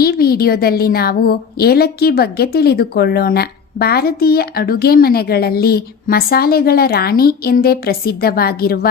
ಈ ವಿಡಿಯೋದಲ್ಲಿ ನಾವು ಏಲಕ್ಕಿ ಬಗ್ಗೆ ತಿಳಿದುಕೊಳ್ಳೋಣ. ಭಾರತೀಯ ಅಡುಗೆ ಮನೆಗಳಲ್ಲಿ ಮಸಾಲೆಗಳ ರಾಣಿ ಎಂದೇ ಪ್ರಸಿದ್ಧವಾಗಿರುವ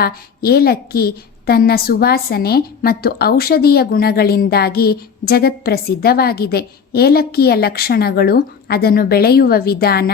ಏಲಕ್ಕಿ ತನ್ನ ಸುವಾಸನೆ ಮತ್ತು ಔಷಧೀಯ ಗುಣಗಳಿಂದಾಗಿ ಜಗತ್ಪ್ರಸಿದ್ಧವಾಗಿದೆ. ಏಲಕ್ಕಿಯ ಲಕ್ಷಣಗಳು, ಅದನ್ನು ಬೆಳೆಯುವ ವಿಧಾನ,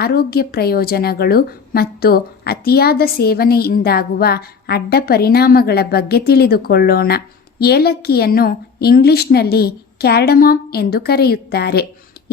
ಆರೋಗ್ಯ ಪ್ರಯೋಜನಗಳು ಮತ್ತು ಅತಿಯಾದ ಸೇವನೆಯಿಂದಾಗುವ ಅಡ್ಡ ಪರಿಣಾಮಗಳ ಬಗ್ಗೆ ತಿಳಿದುಕೊಳ್ಳೋಣ. ಏಲಕ್ಕಿಯನ್ನು ಇಂಗ್ಲಿಷ್ನಲ್ಲಿ ಕ್ಯಾರ್ಡಮಾಮ್ ಎಂದು ಕರೆಯುತ್ತಾರೆ.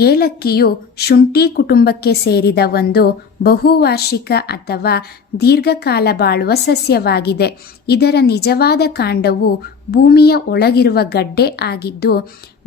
ಏಲಕ್ಕಿಯು ಶುಂಠಿ ಕುಟುಂಬಕ್ಕೆ ಸೇರಿದ ಒಂದು ಬಹುವಾರ್ಷಿಕ ಅಥವಾ ದೀರ್ಘಕಾಲ ಬಾಳುವ ಸಸ್ಯವಾಗಿದೆ. ಇದರ ನಿಜವಾದ ಕಾಂಡವು ಭೂಮಿಯ ಒಳಗಿರುವ ಗಡ್ಡೆ ಆಗಿದ್ದು,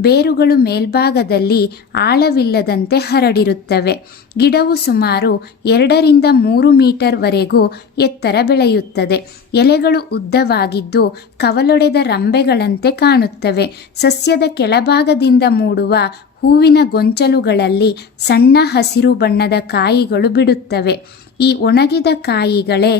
ಬೇರುಗಳು ಮೇಲ್ಭಾಗದಲ್ಲಿ ಆಳವಿಲ್ಲದಂತೆ ಹರಡಿರುತ್ತವೆ. ಗಿಡವು ಸುಮಾರು 2 ರಿಂದ 3 ಮೀಟರ್ ವರೆಗೂ ಎತ್ತರ ಬೆಳೆಯುತ್ತದೆ. ಎಲೆಗಳು ಉದ್ದವಾಗಿದ್ದು ಕವಲೊಡೆದ ರಂಬೆಗಳಂತೆ ಕಾಣುತ್ತವೆ. ಸಸ್ಯದ ಕೆಳಭಾಗದಿಂದ ಮೂಡುವ ಹೂವಿನ ಗೊಂಚಲುಗಳಲ್ಲಿ ಸಣ್ಣ ಹಸಿರು ಬಣ್ಣದ ಕಾಯಿಗಳು ಬಿಡುತ್ತವೆ. ಈ ಒಣಗಿದ ಕಾಯಿಗಳೇ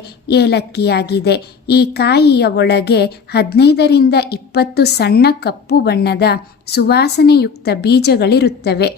ಏಲಕ್ಕಿಯಾಗಿದೆ. ಈ ಕಾಯಿಯ ಒಳಗೆ 15 ರಿಂದ 20 ಸಣ್ಣ ಕಪ್ಪು ಬಣ್ಣದ ಸುವಾಸನೆಯುಕ್ತ ಬೀಜಗಳಿರುತ್ತವೆ.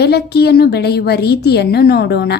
ಏಲಕ್ಕಿಯನ್ನು ಬೆಳೆಯುವ ರೀತಿಯನ್ನು ನೋಡೋಣ.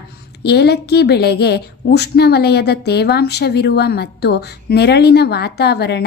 ಏಲಕ್ಕಿ ಬೆಳೆಗೆ ಉಷ್ಣವಲಯದ ತೇವಾಂಶವಿರುವ ಮತ್ತು ನೆರಳಿನ ವಾತಾವರಣ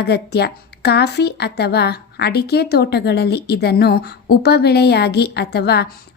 ಅಗತ್ಯ. ಕಾಫಿ ಅಥವಾ ಅಡಿಕೆ ತೋಟಗಳಲ್ಲಿ ಇದನ್ನು ಉಪಬೆಳೆಯಾಗಿ ಅಥವಾ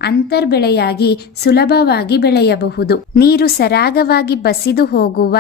ಅಂತರ್ಬೆಳೆಯಾಗಿ ಸುಲಭವಾಗಿ ಬೆಳೆಯಬಹುದು. ನೀರು ಸರಾಗವಾಗಿ ಬಸಿದು ಹೋಗುವ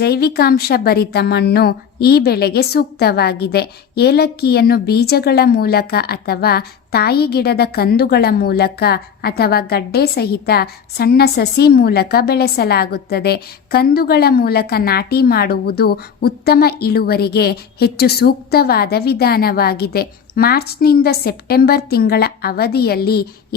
ಜೈವಿಕಾಂಶ ಭರಿತ ಮಣ್ಣು ಈ ಬೆಳೆಗೆ ಸೂಕ್ತವಾಗಿದೆ. ಏಲಕ್ಕಿಯನ್ನು ಬೀಜಗಳ ಮೂಲಕ ಅಥವಾ ತಾಯಿ ಗಿಡದ ಕಂದುಗಳ ಮೂಲಕ ಅಥವಾ ಗಡ್ಡೆ ಸಹಿತ ಸಣ್ಣ ಸಸಿ ಮೂಲಕ ಬೆಳೆಸಲಾಗುತ್ತದೆ. ಕಂದುಗಳ ಮೂಲಕ ನಾಟಿ ಮಾಡುವುದು ಉತ್ತಮ ಇಳುವರಿಗೆ ಹೆಚ್ಚು ಸೂಕ್ತವಾದ ವಿಧಾನವಾಗಿದೆ. ಮಾರ್ಚ್ನಿಂದ ಸೆಪ್ಟೆಂಬರ್ ತಿಂಗಳ ಅವಧಿಯಲ್ಲಿ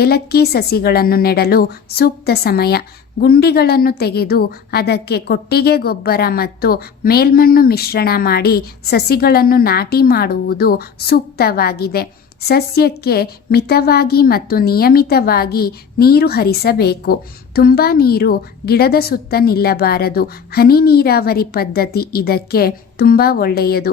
ಏಲಕ್ಕಿ ಸಸಿಗಳನ್ನು ನೆಡಲು ಸೂಕ್ತ ಸಮಯ. ಗುಂಡಿಗಳನ್ನು ತೆಗೆದು ಅದಕ್ಕೆ ಕೊಟ್ಟಿಗೆ ಗೊಬ್ಬರ ಮತ್ತು ಮೇಲ್ಮಣ್ಣು ಮಿಶ್ರಣ ಮಾಡಿ ಸಸಿಗಳನ್ನು ನಾಟಿ ಮಾಡುವುದು ಸೂಕ್ತವಾಗಿದೆ. ಸಸ್ಯಕ್ಕೆ ಮಿತವಾಗಿ ಮತ್ತು ನಿಯಮಿತವಾಗಿ ನೀರು ಹರಿಸಬೇಕು. ತುಂಬ ನೀರು ಗಿಡದ ಸುತ್ತ ನಿಲ್ಲಬಾರದು. ಹನಿ ನೀರಾವರಿ ಪದ್ಧತಿ ಇದಕ್ಕೆ ತುಂಬ ಒಳ್ಳೆಯದು.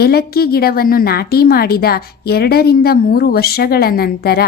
ಏಲಕ್ಕಿ ಗಿಡವನ್ನು ನಾಟಿ ಮಾಡಿದ 2 ರಿಂದ 3 ವರ್ಷಗಳ ನಂತರ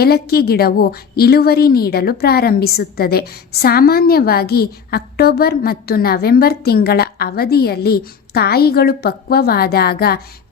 ಏಲಕ್ಕಿ ಗಿಡವು ಇಳುವರಿ ನೀಡಲು ಪ್ರಾರಂಭಿಸುತ್ತದೆ. ಸಾಮಾನ್ಯವಾಗಿ ಅಕ್ಟೋಬರ್ ಮತ್ತು ನವೆಂಬರ್ ತಿಂಗಳ ಅವಧಿಯಲ್ಲಿ ಕಾಯಿಗಳು ಪಕ್ವವಾದಾಗ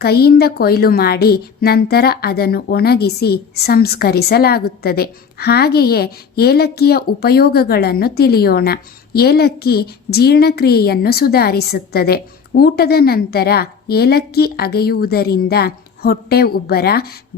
ಕೈಯಿಂದ ಕೊಯ್ಲು ಮಾಡಿ ನಂತರ ಅದನ್ನು ಒಣಗಿಸಿ ಸಂಸ್ಕರಿಸಲಾಗುತ್ತದೆ. ಹಾಗೆಯೇ ಏಲಕ್ಕಿಯ ಉಪಯೋಗಗಳನ್ನು ತಿಳಿಯೋಣ. ಏಲಕ್ಕಿ ಜೀರ್ಣಕ್ರಿಯೆಯನ್ನು ಸುಧಾರಿಸುತ್ತದೆ. ಊಟದ ನಂತರ ಏಲಕ್ಕಿ ಅಗೆಯುವುದರಿಂದ ಹೊಟ್ಟೆ ಉಬ್ಬರ,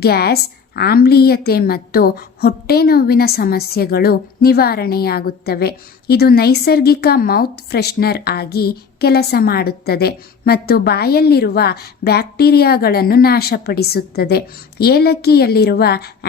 ಗ್ಯಾಸ್, ಆಮ್ಲೀಯತೆ ಮತ್ತು ಹೊಟ್ಟೆ ನೋವಿನ ಸಮಸ್ಯೆಗಳು ನಿವಾರಣೆಯಾಗುತ್ತವೆ. ಇದು ನೈಸರ್ಗಿಕ ಮೌತ್ ಫ್ರೆಶ್ನರ್ ಆಗಿ ಕೆಲಸ ಮಾಡುತ್ತದೆ ಮತ್ತು ಬಾಯಲ್ಲಿರುವ ಬ್ಯಾಕ್ಟೀರಿಯಾಗಳನ್ನು ನಾಶಪಡಿಸುತ್ತದೆ. ಏಲಕ್ಕಿಯಲ್ಲಿರುವ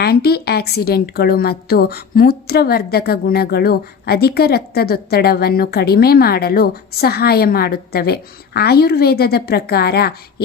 ಆಂಟಿ ಆಕ್ಸಿಡೆಂಟ್ಗಳು ಮತ್ತು ಮೂತ್ರವರ್ಧಕ ಗುಣಗಳು ಅಧಿಕ ರಕ್ತದೊತ್ತಡವನ್ನು ಕಡಿಮೆ ಮಾಡಲು ಸಹಾಯ ಮಾಡುತ್ತವೆ. ಆಯುರ್ವೇದದ ಪ್ರಕಾರ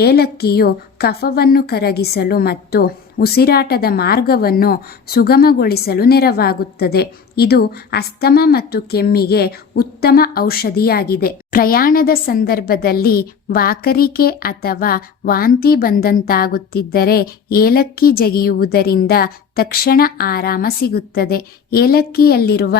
ಏಲಕ್ಕಿಯು ಕಫವನ್ನು ಕರಗಿಸಲು ಮತ್ತು ಉಸಿರಾಟದ ಮಾರ್ಗವನ್ನು ಸುಗಮಗೊಳಿಸಲು ನೆರವಾಗುತ್ತದೆ. ಇದು ಅಸ್ತಮ ಮತ್ತು ಕೆಮ್ಮಿಗೆ ಉತ್ತಮ ಔಷಧಿಯಾಗಿದೆ. ಪ್ರಯಾಣದ ಸಂದರ್ಭದಲ್ಲಿ ವಾಕರಿಕೆ ಅಥವಾ ವಾಂತಿ ಬಂದಂತಾಗುತ್ತಿದ್ದರೆ ಏಲಕ್ಕಿ ಜಗಿಯುವುದರಿಂದ ತಕ್ಷಣ ಆರಾಮ ಸಿಗುತ್ತದೆ. ಏಲಕ್ಕಿಯಲ್ಲಿರುವ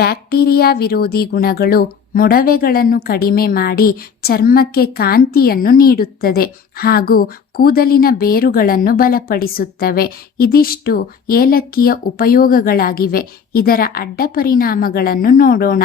ಬ್ಯಾಕ್ಟೀರಿಯಾ ವಿರೋಧಿ ಗುಣಗಳು ಮೊಡವೆಗಳನ್ನು ಕಡಿಮೆ ಮಾಡಿ ಚರ್ಮಕ್ಕೆ ಕಾಂತಿಯನ್ನು ನೀಡುತ್ತದೆ ಹಾಗೂ ಕೂದಲಿನ ಬೇರುಗಳನ್ನು ಬಲಪಡಿಸುತ್ತವೆ. ಇದಿಷ್ಟು ಏಲಕ್ಕಿಯ ಉಪಯೋಗಗಳಾಗಿವೆ. ಇದರ ಅಡ್ಡ ಪರಿಣಾಮಗಳನ್ನು ನೋಡೋಣ.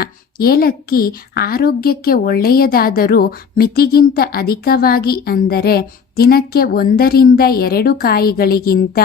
ಏಲಕ್ಕಿ ಆರೋಗ್ಯಕ್ಕೆ ಒಳ್ಳೆಯದಾದರೂ ಮಿತಿಗಿಂತ ಅಧಿಕವಾಗಿ, ಅಂದರೆ ದಿನಕ್ಕೆ 1 ರಿಂದ 2 ಕಾಯಿಗಳಿಗಿಂತ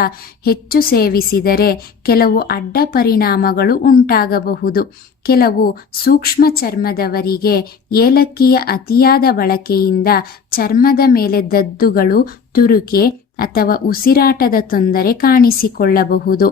ಹೆಚ್ಚು ಸೇವಿಸಿದರೆ ಕೆಲವು ಅಡ್ಡ ಪರಿಣಾಮಗಳು ಉಂಟಾಗಬಹುದು. ಕೆಲವು ಸೂಕ್ಷ್ಮ ಚರ್ಮದವರಿಗೆ ಏಲಕ್ಕಿಯ ಅತಿಯಾದ ಬಳಕೆಯಿಂದ ಚರ್ಮದ ಮೇಲೆ ದದ್ದುಗಳು, ತುರುಕೆ ಅಥವಾ ಉಸಿರಾಟದ ತೊಂದರೆ ಕಾಣಿಸಿಕೊಳ್ಳಬಹುದು.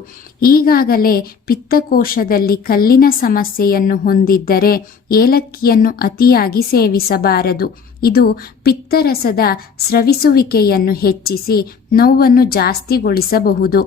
ಈಗಾಗಲೇ ಪಿತ್ತಕೋಶದಲ್ಲಿ ಕಲ್ಲಿನ ಸಮಸ್ಯೆಯನ್ನು ಹೊಂದಿದ್ದರೆ ಏಲಕ್ಕಿಯನ್ನು ಅತಿಯಾಗಿ ಸೇವಿಸಬಾರದು. ಇದು ಪಿತ್ತರಸದ ಸ್ರವಿಸುವಿಕೆಯನ್ನು ಹೆಚ್ಚಿಸಿ ನೋವನ್ನು ಜಾಸ್ತಿಗೊಳಿಸಬಹುದು.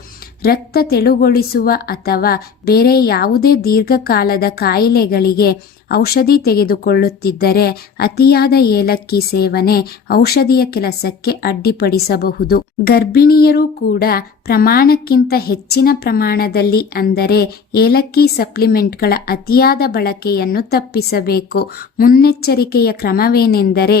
ರಕ್ತ ತೆಳುಗೊಳಿಸುವ ಅಥವಾ ಬೇರೆ ಯಾವುದೇ ದೀರ್ಘಕಾಲದ ಕಾಯಿಲೆಗಳಿಗೆ ಔಷಧಿ ತೆಗೆದುಕೊಳ್ಳುತ್ತಿದ್ದರೆ ಅತಿಯಾದ ಏಲಕ್ಕಿ ಸೇವನೆ ಔಷಧಿಯ ಕೆಲಸಕ್ಕೆ ಅಡ್ಡಿಪಡಿಸಬಹುದು. ಗರ್ಭಿಣಿಯರು ಕೂಡ ಪ್ರಮಾಣಕ್ಕಿಂತ ಹೆಚ್ಚಿನ ಪ್ರಮಾಣದಲ್ಲಿ ಅಂದರೆ ಏಲಕ್ಕಿ ಸಪ್ಲಿಮೆಂಟ್ಗಳ ಅತಿಯಾದ ಬಳಕೆಯನ್ನು ತಪ್ಪಿಸಬೇಕು. ಮುನ್ನೆಚ್ಚರಿಕೆಯ ಕ್ರಮವೇನೆಂದರೆ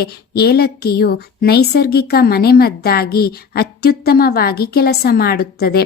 ಏಲಕ್ಕಿಯು ನೈಸರ್ಗಿಕ ಮನೆಮದ್ದಾಗಿ ಅತ್ಯುತ್ತಮವಾಗಿ ಕೆಲಸ ಮಾಡುತ್ತದೆ.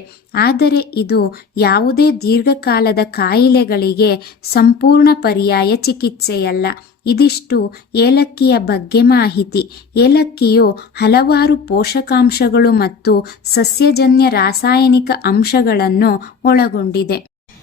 ಆದರೆ ಇದು ಯಾವುದೇ ದೀರ್ಘಕಾಲದ ಕಾಯಿಲೆಗಳಿಗೆ ಸಂಪೂರ್ಣ ಪರ್ಯಾಯ ಚಿಕಿತ್ಸೆಯಲ್ಲ. ಇದಿಷ್ಟು ಏಲಕ್ಕಿಯ ಬಗ್ಗೆ ಮಾಹಿತಿ. ಏಲಕ್ಕಿಯು ಹಲವಾರು ಪೋಷಕಾಂಶಗಳು ಮತ್ತು ಸಸ್ಯಜನ್ಯ ರಾಸಾಯನಿಕ ಅಂಶಗಳನ್ನು ಒಳಗೊಂಡಿದೆ.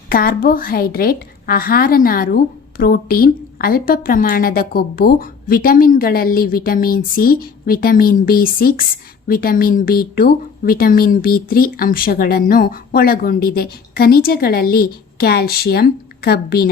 ಕಾರ್ಬೋಹೈಡ್ರೇಟ್, ಆಹಾರ ನಾರು, ಪ್ರೋಟೀನ್, ಅಲ್ಪ ಪ್ರಮಾಣದ ಕೊಬ್ಬು, ವಿಟಮಿನ್ಗಳಲ್ಲಿ vitamin C, vitamin ಬಿ6, vitamin B two, vitamin ಬಿ3 ಅಂಶಗಳನ್ನು ಒಳಗೊಂಡಿದೆ. ಖನಿಜಗಳಲ್ಲಿ ಕ್ಯಾಲ್ಸಿಯಂ, ಕಬ್ಬಿಣ,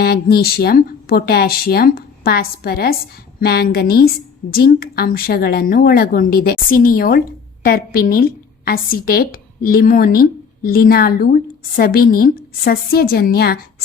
magnesium, potassium, phosphorus, manganese, zinc ಅಂಶಗಳನ್ನು ಒಳಗೊಂಡಿದೆ. ಸಿನಿಯೋಲ್, ಟರ್ಪಿನಿಲ್, ಅಸಿಟೇಟ್, ಲಿಮೋನಿನ್, ಲಿನಾಲೂಲ್, ಸಬಿನಿನ್ ಸಸ್ಯಜನ್ಯ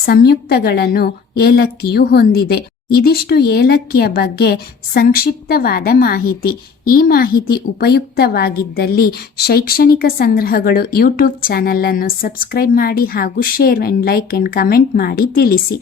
ಸಂಯುಕ್ತಗಳನ್ನು ಏಲಕ್ಕಿಯು ಹೊಂದಿದೆ. ಇದಿಷ್ಟು ಏಲಕ್ಕಿಯ ಬಗ್ಗೆ ಸಂಕ್ಷಿಪ್ತವಾದ ಮಾಹಿತಿ. ಈ ಮಾಹಿತಿ ಉಪಯುಕ್ತವಾಗಿದ್ದಲ್ಲಿ ಶೈಕ್ಷಣಿಕ ಸಂಗ್ರಹಗಳು ಯೂಟ್ಯೂಬ್ ಚಾನಲ್ ಅನ್ನು ಸಬ್ಸ್ಕ್ರೈಬ್ ಮಾಡಿ ಹಾಗೂ share and like and comment ಮಾಡಿ ತಿಳಿಸಿ.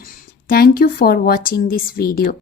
Thank you for watching this video.